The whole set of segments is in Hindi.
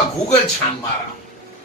पूरा गूगल छान मारा,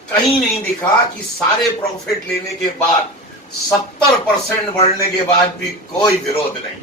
कहीं नहीं दिखा कि सारे प्रॉफिट लेने के बाद 70% बढ़ने के बाद भी कोई विरोध नहीं।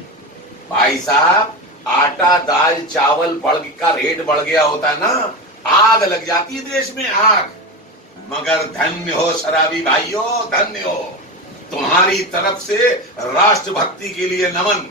भाई साहब, आटा दाल चावल का रेट बढ़ गया होता ना, आग लग जाती है देश में, आग। मगर धन्य हो शराबी भाइयों, धन्य हो, तुम्हारी तरफ से राष्ट्रभक्ति के लिए नमन।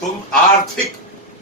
तुम आर्थिक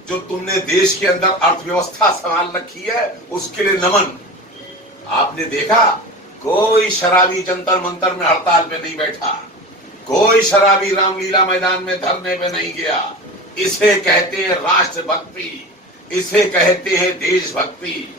जो तुमने देश के अंदर अर्थव्यवस्था संभाल रखी है उसके लिए नमन। आपने देखा कोई शराबी जंतर मंतर में हड़ताल पे नहीं बैठा, कोई शराबी रामलीला मैदान में धरने पे नहीं गया। इसे कहते हैं राष्ट्रभक्ति, इसे कहते हैं देशभक्ति।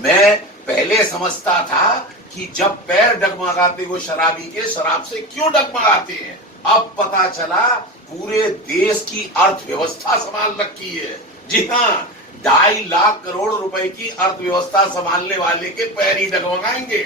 मैं पहले समझता था कि जब पैर डगमगाते वो शराबी के, शराब से क्यों डगमगाते हैं। अब पता चला पूरे देश की अर्थव्यवस्था संभाल रखी है। जी हाँ, 2.5 लाख करोड़ रुपए की अर्थव्यवस्था संभालने वाले के पैर ही डगमगाएंगे,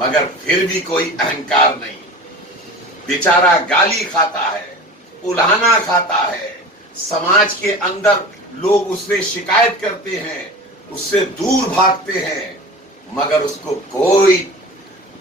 मगर फिर भी कोई अहंकार नहीं। बेचारा गाली खाता है, उल्हाना खाता है, समाज के अंदर लोग उससे शिकायत करते हैं, उससे दूर भागते हैं, मगर उसको कोई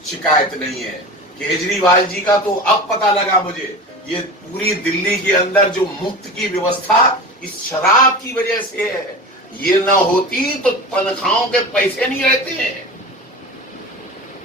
शिकायत नहीं है। केजरीवाल जी का तो अब पता लगा मुझे, ये पूरी दिल्ली के अंदर जो मुफ्त की व्यवस्था इस शराब की वजह से है। ये ना होती तो तनख्वाहों के पैसे नहीं रहते हैं।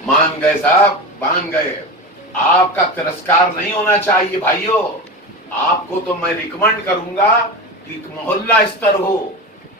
मान गए साहब, मान गए। आपका तिरस्कार नहीं होना चाहिए भाइयों। आपको तो मैं रिकमेंड करूंगा कि मोहल्ला स्तर हो,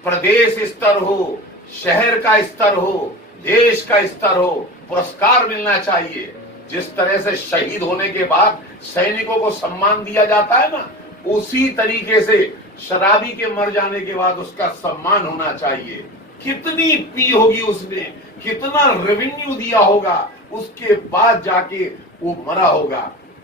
प्रदेश स्तर हो, शहर का स्तर हो, देश का स्तर हो, पुरस्कार मिलना चाहिए। जिस तरह से शहीद होने के बाद सैनिकों को सम्मान दिया जाता है ना, उसी तरीके से शराबी के मर जाने के बाद उसका सम्मान होना चाहिए। कितनी पी होगी उसने, कितना रेवेन्यू दिया होगा, उसके बाद जाके वो मरा होगा।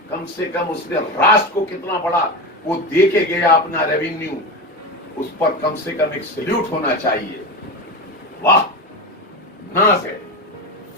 कम से कम उसने राष्ट्र को कितना बड़ा वो दे के गया अपना रेवेन्यू, उस पर कम से कम एक सैल्यूट होना चाहिए। वाह, नाज है,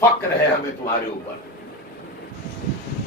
फक्र है हमें तुम्हारे ऊपर।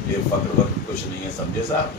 ये फक्र वक्त कुछ नहीं है समझे साहब।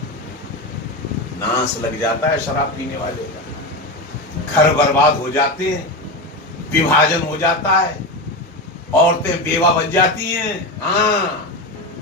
नाश लग जाता है शराब पीने वाले का, घर बर्बाद हो जाते हैं, विभाजन हो जाता है, औरतें बेवा बन जाती हैं, हाँ,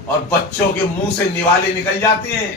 और बच्चों के मुंह से निवाले निकल जाते हैं,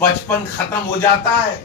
बचपन खत्म हो जाता है।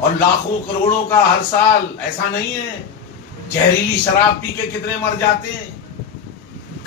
और लाखों करोड़ों का हर साल, ऐसा नहीं है, जहरीली शराब पी के कितने मर जाते हैं।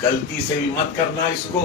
गलती से भी मत करना इसको।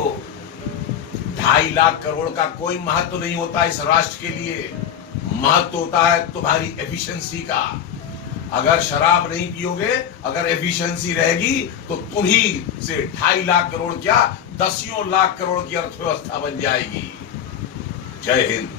2.5 लाख करोड़ का कोई महत्व नहीं होता इस राष्ट्र के लिए। महत्व होता है तुम्हारी एफिशिएंसी का। अगर शराब नहीं पियोगे, अगर एफिशिएंसी रहेगी, तो तुम्ही से 2.5 लाख करोड़ क्या 10 लाख करोड़ की अर्थव्यवस्था बन जाएगी। जय हिंद,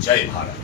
जय भारत।